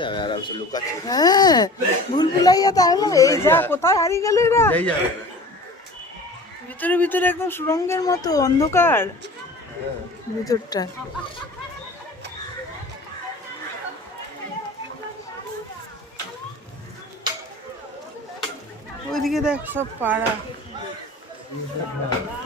যাবে আরামসে লুকাচ্ছে। হ্যাঁ, ভুলভুলাইয়া তাই বলে এই যা কোথায় হারিয়ে গেল এরা। এই যাবে না। ভিতরে ভিতরে একদম সুড়ঙ্গের মতো অন্ধকার ভিতরটা। ওইদিকে দেখ সব পাড়া।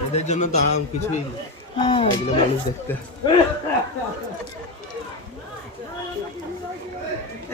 এদের জন্য তো আরাম কিছুই নেই। হ্যাঁ, এগুলো মানুষ দেখতে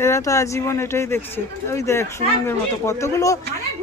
এরা তো আজীবন এটাই দেখছে। ওই দেখ সুড়ঙ্গের মতো কতগুলো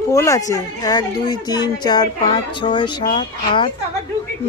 পোল আছে, 1 2 3 4 5 6 7 8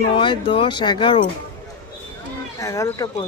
9 10 11, 11টা পোল।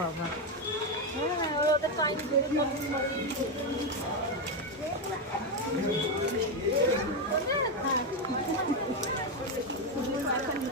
বাবা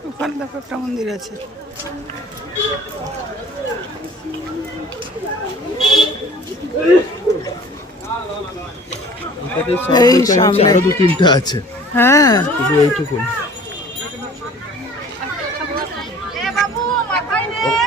ওখানে দেখো একটা মন্দির আছে। এই সামনে আরো 2-3টা আছে। হ্যাঁ, শুধু এইটুকু।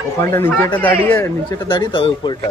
ওখানটা নিচেটা দাঁড়িয়ে তবে উপরটা।